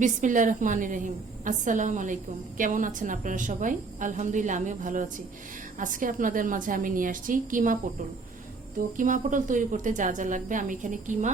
বিসমিল্লাহির রহমানির রহিম। আসসালামু আলাইকুম। কেমন আছেন আপনারা সবাই? আলহামদুলিল্লাহ, আমিও ভালো আছি। আজকে আপনাদের মাঝে আমি নিয়ে আসছি কিমা পটল। তো কিমা পটল তৈরি করতে যা যা লাগবে, আমি এখানে কিমা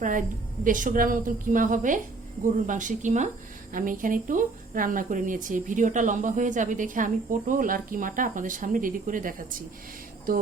প্রায় 150 গ্রামের মতন কিমা হবে, গরুর মাংসের কিমা। আমি এখানে একটু রান্না করে নিয়েছি। ভিডিওটা লম্বা হয়ে যাবে দেখে আমি পটল আর কিমাটা আপনাদের সামনে রেডি করে দেখাচ্ছি। তো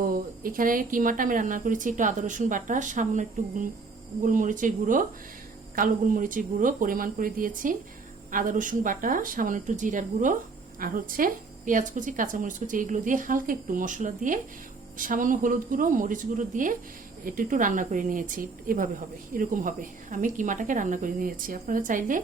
এখানে কিমাটা আমি রান্না করেছি একটু আদা রসুন বাটা, সামান্য একটু গোলমরিচের গুঁড়ো, কালো গোলমরিচের গুঁড়ো পরিমাণ করে দিয়েছি, আদা রসুন বাটা, সামান্য একটু জিরার গুঁড়ো, আর হচ্ছে পেঁয়াজ কুচি, কাঁচামরিচ কুচি, এগুলো দিয়ে হালকা একটু মশলা দিয়ে, সামান্য হলুদ গুঁড়ো, মরিচ গুঁড়ো দিয়ে একটু একটু রান্না করে নিয়েছি। এভাবে হবে, এরকম হবে আমি কিমাটাকে রান্না করে নিয়েছি। আপনারা চাইলে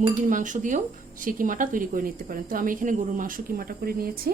মুরগির মাংস দিয়েও সেই কিমাটা তৈরি করে নিতে পারেন। তো আমি এখানে গরুর মাংস কিমাটা করে নিয়েছি।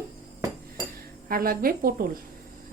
আর লাগবে পটল।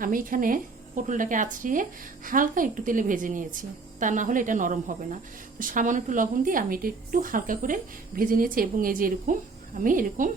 আমি এখানে পটলটাকে আঁচড়িয়ে হালকা একটু তেলে ভেজে নিয়েছি, তা না হলে এটা নরম হবে না। তো সামান্য একটু লবণ দিয়ে আমি এটা একটু হালকা করে ভেজে নিয়েছি, এবং এই যে এরকম আমি এরকম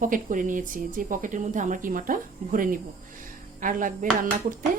পকেট করে নিয়েছি, যে পকেটের মধ্যে আমরা কিমাটা ভরে নিব। আর লাগবে রান্না করতে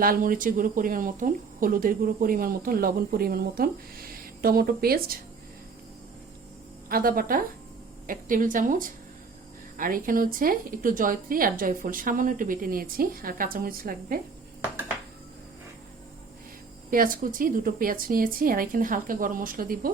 লাল মরিচের গুঁড়ো পরিমাণ মতন, হলুদের গুঁড়ো পরিমাণ মতন, লবণ পরিমাণ মতন, টমেটো পেস্ট, আদা বাটা 1 টেবিল চামচ, আর এখানে হচ্ছে একটু জয়ত্রী আর জয়ফল সামান্য একটু বেটে নিয়েছি, আর কাঁচামরিচ লাগবে, পেঁয়াজ কুচি 2টো পেঁয়াজ নিয়েছি, আর এখানে হালকা গরম মশলা দিব।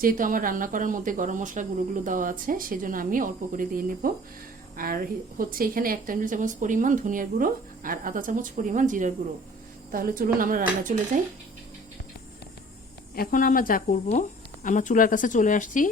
যেহেতু আমার রান্না করার মধ্যে গরম মশলা গুঁড়োগুলো দেওয়া আছে, সেজন্য আমি অল্প করে দিয়ে নেব। আর হচ্ছে এখানে 1 টেবিল চামচ পরিমাণ ধনিয়ার গুঁড়ো আর আধা চামচ পরিমাণ জিরার গুঁড়ো। তাহলে চলুন আমরা রান্না চলে যাই। এখন আমরা যা করব, আমরা চুলার কাছে চলে আসছি।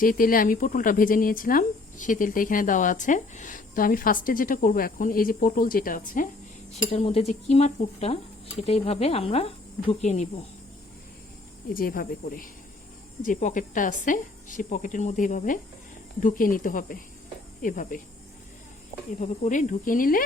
যে তেলে আমি পটলটা ভেজে নিয়েছিলাম সেই তেলটা এখানে দেওয়া আছে। তো আমি ফার্স্টে যেটা করব, এখন এই যে পটল যেটা আছে সেটার মধ্যে যে কিমার পুরটা, সেটা এইভাবে আমরা ঢুকিয়ে নিব। এই যে এভাবে করে যে পকেটটা আছে সেই পকেটের মধ্যে এভাবে ঢুকিয়ে নিতে হবে। এভাবে এভাবে করে ঢুকিয়ে নিলে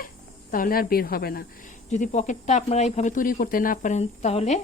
তাহলে আর বের হবে না। যদি পকেটটা আপনারা এইভাবে তৈরি করতে না পারেন, তাহলে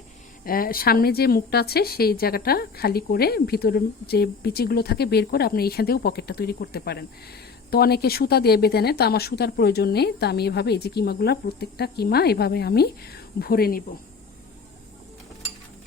সামনে যে মুখটা আছে সেই জায়গাটা খালি করে ভিতরে যে বিচিগুলো থাকে বের করে আপনি এইখান থেকেও পকেটটা তৈরি করতে পারেন। তো অনেকে সুতা দিয়ে বেঁধে নেয়, তো আমার সুতার প্রয়োজন নেই। তো আমি এভাবে এই যে কিমাগুলো, প্রত্যেকটা কিমা এভাবে আমি ভরে নিব।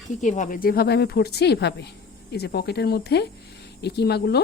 ঠিক এভাবে যেভাবে আমি ভরছি, এভাবে এই যে পকেটের মধ্যে এই কিমাগুলো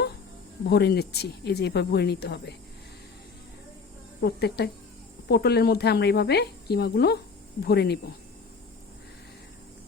ভরে নিচ্ছি। এই যে এভাবে ভরে নিতে হবে। প্রত্যেকটা পটলের মধ্যে আমরা এইভাবে কিমাগুলো ভরে নিব।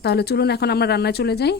তাহলে চলুন এখন আমরা রান্নায় চলে যাই।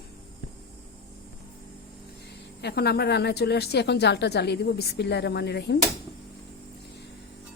এখন আমরা রান্নায় চলে আসছি। এখন জালটা জ্বালিয়ে দিব। বিসমিল্লাহির রহমানির রহিম।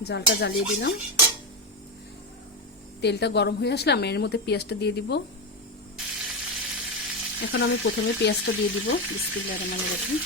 জালটা জ্বালিয়ে দিলাম। তেলটা গরম হয়ে আসলে আমি এর মধ্যে পেঁয়াজটা দিয়ে দিব। এখন আমি প্রথমে পেঁয়াজটা দিয়ে দিব। বিসমিল্লাহির রহমানির রহিম।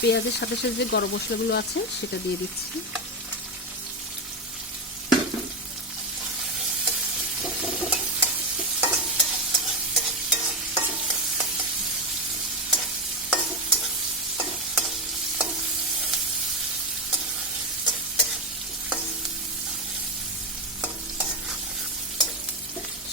পেঁয়াজের সাথে সাথে যে গরম মশলাগুলো আছে সেটা দিয়ে দিচ্ছি।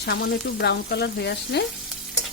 সামান্য একটু ব্রাউন কালার হয়ে আসলে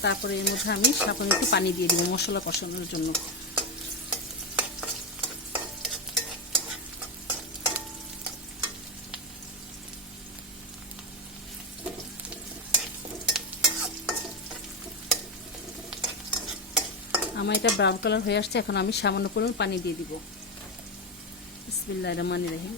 তারপরে এর মধ্যে আমি সামান্য একটু পানি দিয়ে দিব মশলা কষানোর জন্য। আমার এটা ব্রাউন কালার হয়ে আসছে। এখন আমি সামান্য পরিমাণ পানি দিয়ে দিব। বিসমিল্লাহির রহমানির রহিম।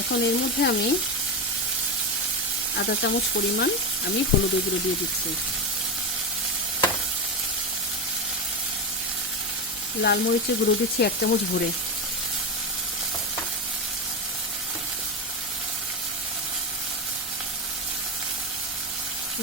এখন এর মধ্যে আমি আধা চামচ পরিমাণ আমি হলুদ গুঁড়ো দিয়ে দিচ্ছি। লাল মরিচের গুঁড়ো দিচ্ছি 1 চামচ ভরে।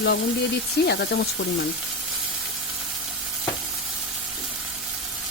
লবণ দিয়ে দিচ্ছি আধা চামচ পরিমাণ।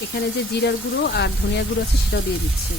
এখানে যে জিরার গুঁড়ো আর ধনিয়া গুঁড়ো আছে সেটাও দিয়ে দিচ্ছি।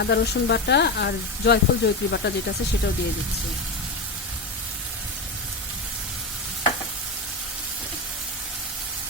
আদা রসুন বাটা আর জয়ফল জয়ত্রী বাটা যেটা আছে সেটাও দিয়ে দিচ্ছি।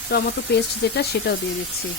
টমেটো পেস্ট যেটা সেটাও দিয়ে দিচ্ছি।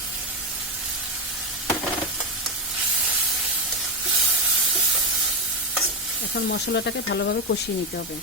এখন মশলাটাকে ভালোভাবে কষিয়ে নিতে হবে।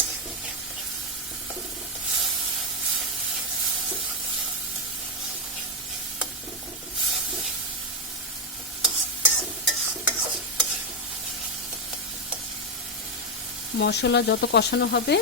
মশলা যত কষানো হবে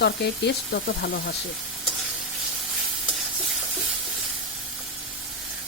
তরকারির টেস্ট তত ভালো আসে।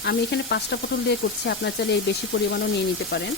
আমি এখানে 5টা পটল দিয়ে করছি, আপনারা চাইলে এই বেশি পরিমাণও নিয়ে নিতে পারেন।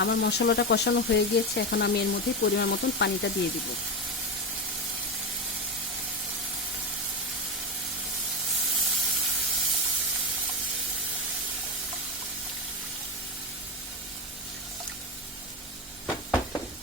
আমার মশলাটা কষানো হয়ে গিয়েছে, এখন আমি এর মধ্যে পরিমাণ মতন পানিটা দিয়ে দিব।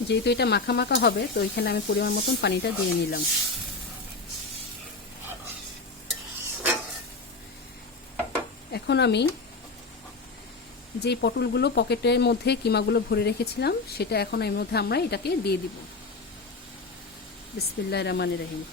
যেহেতু এটা মাখা মাখা হবে, তো এখানে আমি পরিমাণ মতন পানিটা দিয়ে নিলাম। এখন আমি যে পটলগুলো পকেটের মধ্যে কিমাগুলো ভরে রেখেছিলাম সেটা এখন এর মধ্যে আমরা এটাকে দিয়ে দিব। বিসমিল্লাহির রহমানির রহিম।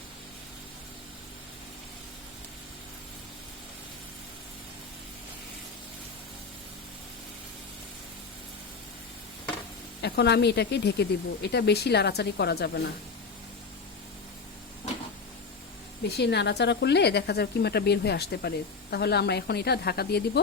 এখন আমি এটাকে ঢেকে দিব। এটা বেশি নাড়াচাড়ি করা যাবে না, বেশি নাড়াচাড়া করলে দেখা যাবে কিমাটা বের হয়ে আসতে পারে। তাহলে আমরা এখন এটা ঢাকা দিয়ে দিব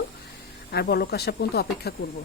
আর বলক আসা পর্যন্ত অপেক্ষা করব।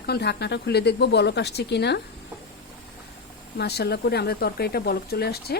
এখন ঢাকনাটা খুলে দেখব বলক আসছে কিনা। মাশাআল্লাহ করে আমাদের তরকারিটা বলক চলে আসছে।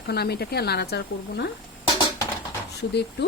এখন আমি এটাকে আর নাড়াচাড়া করব না, শুধু একটু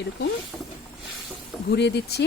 এরকম ঘুরিয়ে দিচ্ছি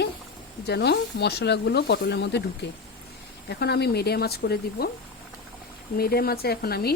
যেন মশলাগুলো পটলের মধ্যে ঢুকে। এখন আমি মিডিয়াম আঁচ করে দিব। মিডিয়াম আঁচে এখন আমি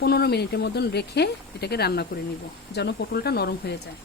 15 মিনিটের মতন রেখে এটাকে রান্না করে নিব যেন পটলটা নরম হয়ে যায়।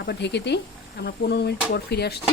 আবার ঢেকে দিই। আমরা 15 মিনিট পর ফিরে আসছি।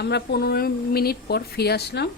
আমরা 15 মিনিট পর ফিরে আসলাম।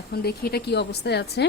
এখন দেখি এটা কি অবস্থায় আছে।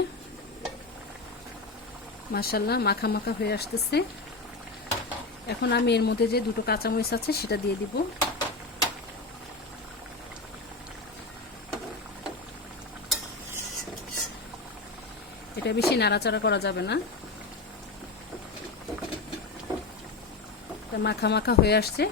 মাশাআল্লাহ মাখা মাখা হয়ে আসতেছে। এখন আমি এর মধ্যে যে 2টো কাঁচামরিচ আছে সেটা দিয়ে দিব। এটা বেশি নাড়াচাড়া করা যাবে না। মাখা মাখা হয়ে আসছে।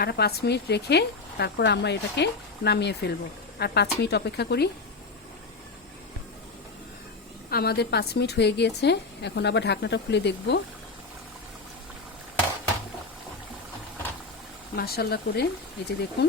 আর 5 মিনিট রেখে তারপর আমরা এটাকে নামিয়ে ফেলবো। আর 5 মিনিট অপেক্ষা করি। আমাদের 5 মিনিট হয়ে গিয়েছে। এখন আবার ঢাকনাটা খুলে দেখব। মাশাআল্লাহ করে এই যে দেখুন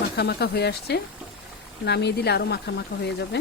মাখা মাখা হয়ে আসছে। নামিয়ে দিলে আরও মাখা মাখা হয়ে যাবে।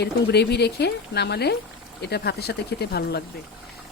এরকম গ্রেভি রেখে নামালে এটা ভাতের সাথে খেতে ভালো লাগবে।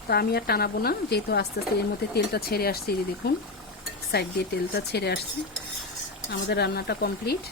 তো আমি আর টানাবো না, যেহেতু আস্তে আস্তে এর মধ্যে তেলটা ছেড়ে আসছে। এই দেখুন সাইড দিয়ে তেলটা ছেড়ে আসছে। আমাদের রান্নাটা কমপ্লিট।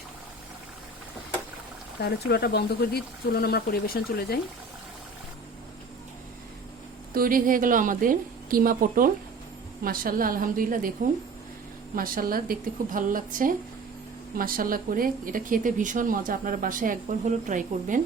তাহলে চুলাটা বন্ধ করে দিই, চলুন আমরা পরিবেশন চলে যাই। তৈরি হয়ে গেল আমাদের কিমা পটল। মাশাআল্লাহ আলহামদুলিল্লাহ দেখুন মাশাআল্লাহ দেখতে খুব ভালো লাগছে। মাশাআল্লাহ করে এটা খেতে ভীষণ মজা। আপনারা বাসায় একবার হলেও ট্রাই করবেন,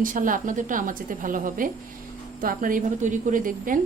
ইনশাল্লাহ আপনাদেরটা আমার যেতে ভালো হবে। তো আপনারা এইভাবে তৈরি করে দেখবেন।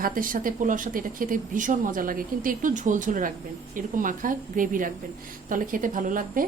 ভাতের সাথে পোলাওর সাথে এটা খেতে ভীষণ মজা লাগে, কিন্তু একটু ঝোল ঝোল রাখবেন, এরকম মাখা গ্রেভি রাখবেন, তাহলে খেতে ভালো লাগবে।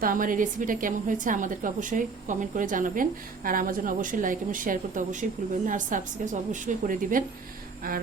তো আমার এই রেসিপিটা কেমন হয়েছে আমাদেরকে অবশ্যই কমেন্ট করে জানাবেন। আর আমার জন্য অবশ্যই লাইক এবং শেয়ার করতে অবশ্যই ভুলবেন না। আর সাবস্ক্রাইব অবশ্যই করে দিবেন। আর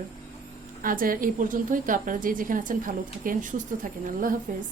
আজ এই পর্যন্তই। তো আপনারা যে যেখানে আছেন ভালো থাকেন, সুস্থ থাকেন। আল্লাহ হাফেজ।